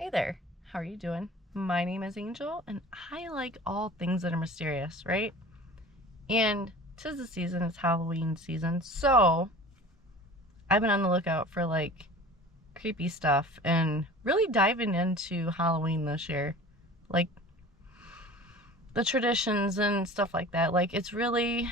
Hey there, how are you doing? My name is Angel, and I like all things that are mysterious, right? And 'tis the season, it's Halloween season, so I've been on the lookout for like creepy stuff and really diving into Halloween this year. Like the traditions and stuff like that. Like it's really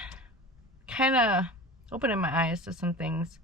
kind of opening my eyes to some things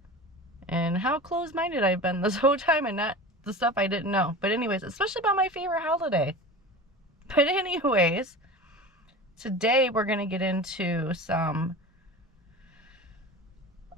and how closed-minded I've been this whole time and not the stuff I didn't know. But anyways, especially about my favorite holiday. But anyways, today we're going to get into some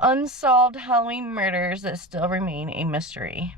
unsolved Halloween murders that still remain a mystery.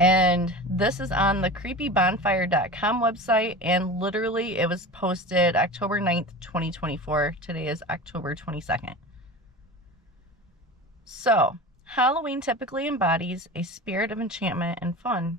And this is on the creepybonfire.com website, and literally it was posted October 9th, 2024. Today is October 22nd. So, Halloween typically embodies a spirit of enchantment and fun.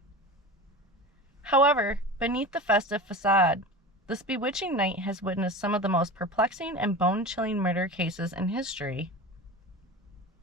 However, beneath the festive facade, this bewitching night has witnessed some of the most perplexing and bone-chilling murder cases in history,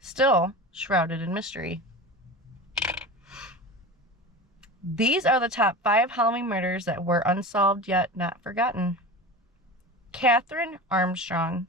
still shrouded in mystery. These are the top 5 Halloween murders that were unsolved yet not forgotten. Katherine Armstrong.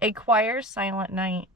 A choir's silent night.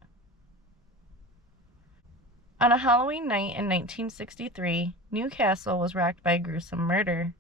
On a Halloween night in 1963, Newcastle was rocked by a gruesome murder.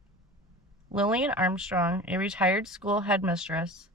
Lillian Armstrong, a retired school headmistress,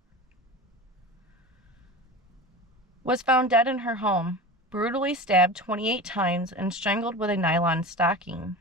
was found dead in her home, brutally stabbed 28 times and strangled with a nylon stocking.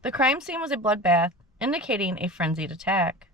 The crime scene was a bloodbath, indicating a frenzied attack.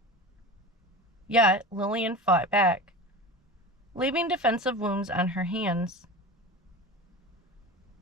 Yet, Lillian fought back, leaving defensive wounds on her hands.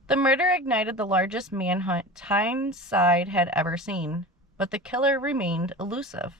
The murder ignited the largest manhunt Tyneside had ever seen, but the killer remained elusive.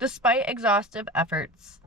Despite exhaustive efforts,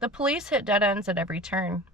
the police hit dead ends at every turn.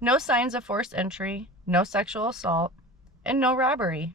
No signs of forced entry, no sexual assault, and no robbery.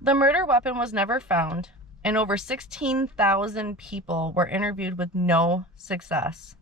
The murder weapon was never found, and over 16,000 people were interviewed with no success.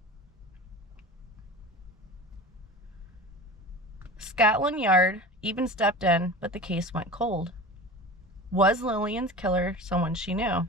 Scotland Yard even stepped in, but the case went cold. Was Lillian's killer someone she knew?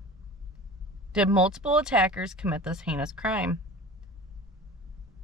Did multiple attackers commit this heinous crime?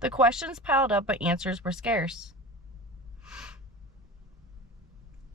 The questions piled up, but answers were scarce.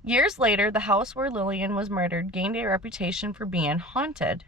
Years later, the house where Lillian was murdered gained a reputation for being haunted.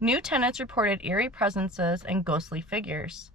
New tenants reported eerie presences and ghostly figures.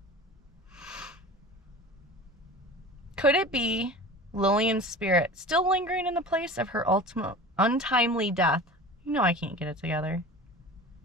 Could it be Lillian's spirit still lingering in the place of her ultimate untimely death? You know I can't get it together.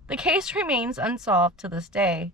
The case remains unsolved to this day,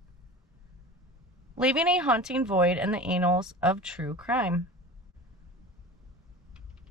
leaving a haunting void in the annals of true crime.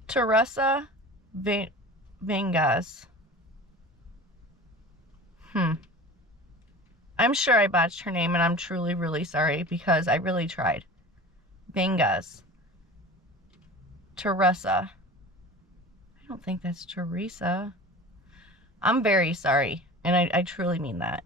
Terressa Vanegas. I'm sure I botched her name, and I'm truly really sorry because I really tried. Vanegas. Terressa. I don't think that's Teresa. I'm very sorry, and I truly mean that.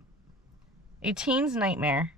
A teen's nightmare.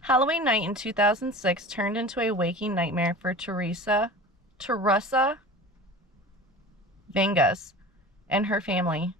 Halloween night in 2006 turned into a waking nightmare for Terressa Vanegas and her family.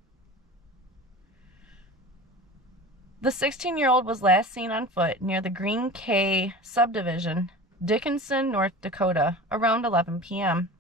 The 16-year-old was last seen on foot near the Green Cay subdivision, Dickinson, North Dakota, around 11 p.m.,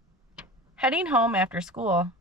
heading home after school.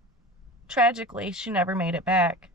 Tragically, she never made it back.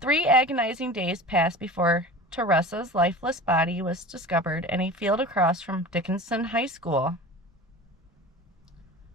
3 agonizing days passed before Teressa's lifeless body was discovered in a field across from Dickinson High School.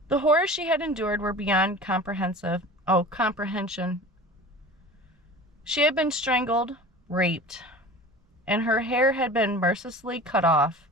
The horrors she had endured were beyond comprehension. She had been strangled, raped, and her hair had been mercilessly cut off.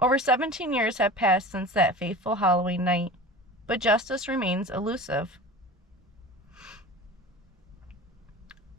Over 17 years have passed since that fateful Halloween night, but justice remains elusive.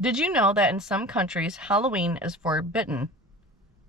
Did you know that in some countries, Halloween is forbidden?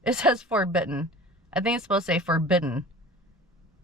It says forbidden. I think it's supposed to say forbidden.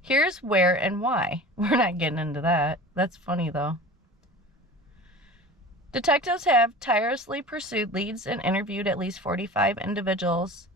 Here's where and why. We're not getting into that. That's funny, though. Detectives have tirelessly pursued leads and interviewed at least 45 individuals,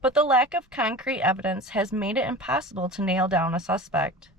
but the lack of concrete evidence has made it impossible to nail down a suspect.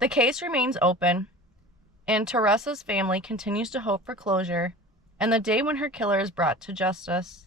The case remains open, and Terressa's family continues to hope for closure and the day when her killer is brought to justice.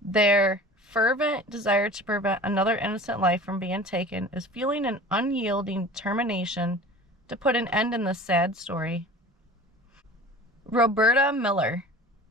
Their fervent desire to prevent another innocent life from being taken is fueling an unyielding determination to put an end in this sad story. Roberta Miller,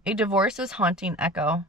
a divorce's haunting echo.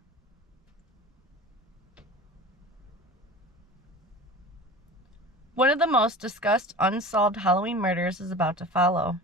One of the most discussed unsolved Halloween murders is about to follow.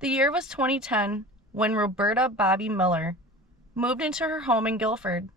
The year was 2010 when Roberta Bobby Miller moved into her home in Guilford.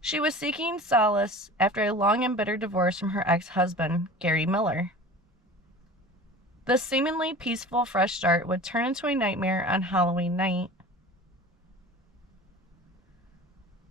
She was seeking solace after a long and bitter divorce from her ex-husband, Gary Miller. The seemingly peaceful fresh start would turn into a nightmare on Halloween night.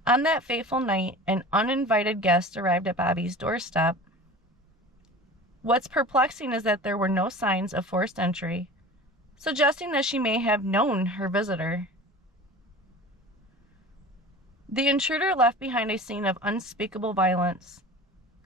On that fateful night, an uninvited guest arrived at Bobby's doorstep. What's perplexing is that there were no signs of forced entry, suggesting that she may have known her visitor. The intruder left behind a scene of unspeakable violence,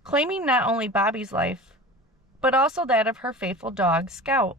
claiming not only Bobby's life, but also that of her faithful dog, Scout.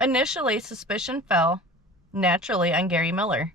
Initially, suspicion fell, naturally, on Gary Miller,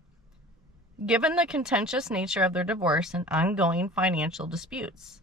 given the contentious nature of their divorce and ongoing financial disputes.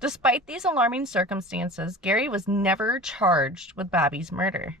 Despite these alarming circumstances, Gary was never charged with Bobby's murder.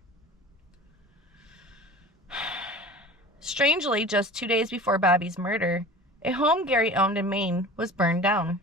Strangely, just 2 days before Bobby's murder, a home Gary owned in Maine was burned down.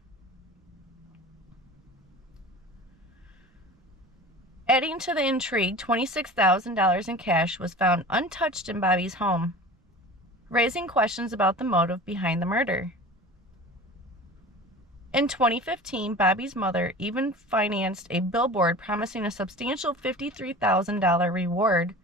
Adding to the intrigue, $26,000 in cash was found untouched in Bobby's home, raising questions about the motive behind the murder. In 2015, Bobby's mother even financed a billboard promising a substantial $53,000 reward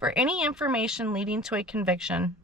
for any information leading to a conviction.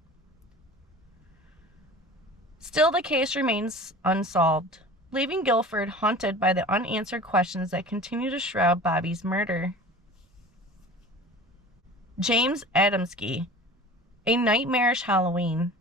Still, the case remains unsolved, leaving Guilford haunted by the unanswered questions that continue to shroud Bobby's murder. James Adamski, a nightmarish Halloween.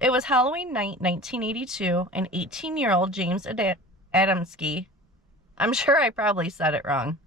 It was Halloween night 1982, and 18-year-old James Adamski, I'm sure I probably said it wrong,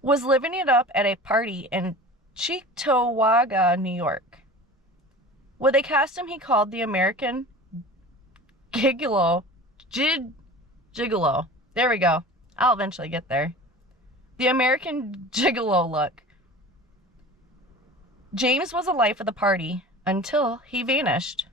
was living it up at a party in Cheektowaga, New York, with a costume he called the American Gigolo. There we go. I'll eventually get there. The American Gigolo look. James was the life of the party until he vanished.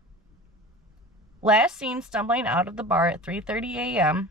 Last seen stumbling out of the bar at 3:30 a.m.,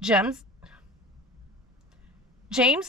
James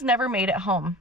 never made it home.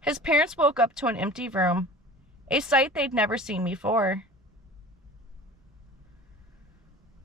His parents woke up to an empty room, a sight they'd never seen before.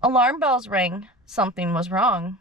Alarm bells rang. Something was wrong.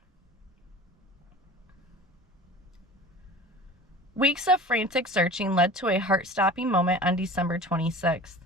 Weeks of frantic searching led to a heart-stopping moment on December 26th.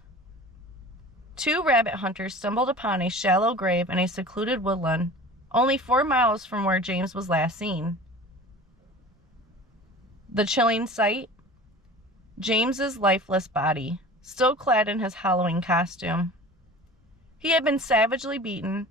2 rabbit hunters stumbled upon a shallow grave in a secluded woodland, only 4 miles from where James was last seen. The chilling sight? James's lifeless body, still clad in his Halloween costume. He had been savagely beaten,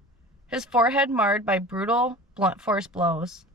his forehead marred by brutal, blunt force blows.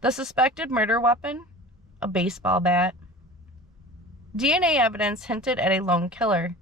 The suspected murder weapon? A baseball bat. DNA evidence hinted at a lone killer,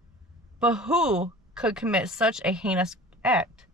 but who could commit such a heinous act?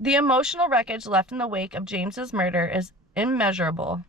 The emotional wreckage left in the wake of James's murder is immeasurable.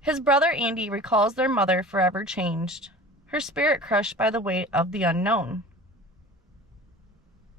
His brother Andy recalls their mother forever changed, her spirit crushed by the weight of the unknown.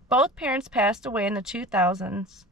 Both parents passed away in the 2000s,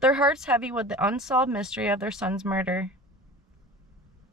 their hearts heavy with the unsolved mystery of their son's murder.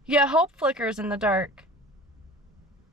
Yet hope flickers in the dark.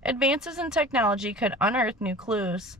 Advances in technology could unearth new clues,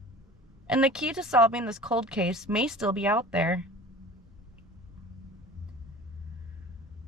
and the key to solving this cold case may still be out there.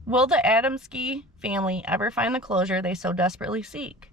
Will the Adamski family ever find the closure they so desperately seek?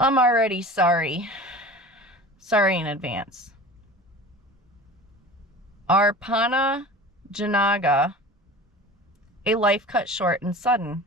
I'm already sorry. Sorry in advance. Arpana Jinaga, a life cut short and sudden.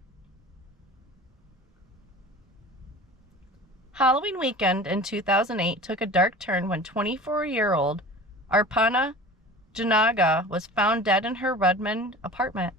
Halloween weekend in 2008 took a dark turn when 24-year-old Arpana Jinaga was found dead in her Redmond apartment.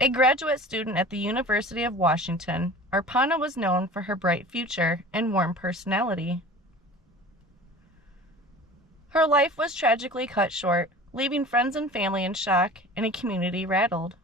A graduate student at the University of Washington, Arpana was known for her bright future and warm personality. Her life was tragically cut short, leaving friends and family in shock and a community rattled.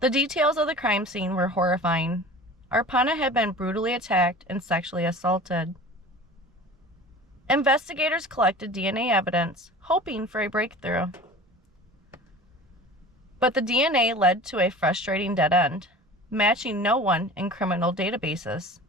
The details of the crime scene were horrifying. Arpana had been brutally attacked and sexually assaulted. Investigators collected DNA evidence, hoping for a breakthrough. But the DNA led to a frustrating dead end, matching no one in criminal databases.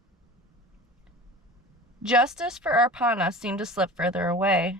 Justice for Arpana seemed to slip further away.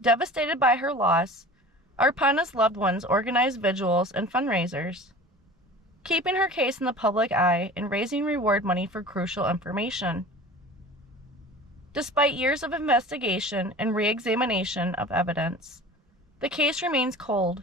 Devastated by her loss, Arpana's loved ones organized vigils and fundraisers, keeping her case in the public eye and raising reward money for crucial information. Despite years of investigation and re-examination of evidence, the case remains cold.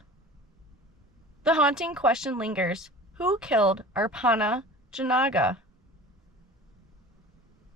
The haunting question lingers: who killed Arpana Jinaga?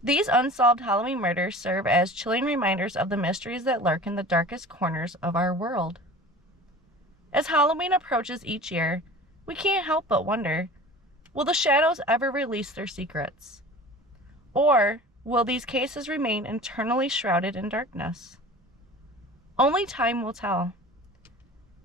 These unsolved Halloween murders serve as chilling reminders of the mysteries that lurk in the darkest corners of our world. As Halloween approaches each year, we can't help but wonder, will the shadows ever release their secrets? Or will these cases remain eternally shrouded in darkness? Only time will tell.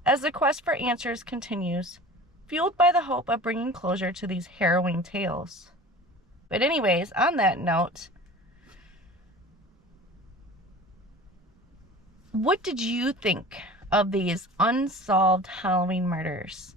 As the quest for answers continues, fueled by the hope of bringing closure to these harrowing tales. But anyways, on that note, what did you think of these unsolved Halloween murders?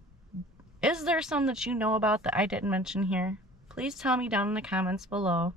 Is there some that you know about that I didn't mention here? Please tell me down in the comments below.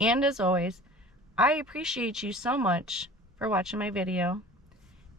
And as always, I appreciate you so much for watching my video.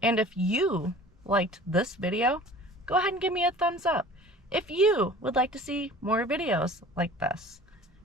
And if you liked this video, go ahead and give me a thumbs up. If you would like to see more videos like this,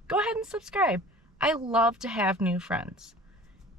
go ahead and subscribe. I love to have new friends.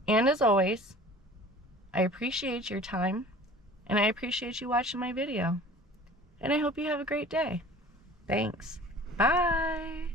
And as always, I appreciate your time, and I appreciate you watching my video. And I hope you have a great day. Thanks. Bye.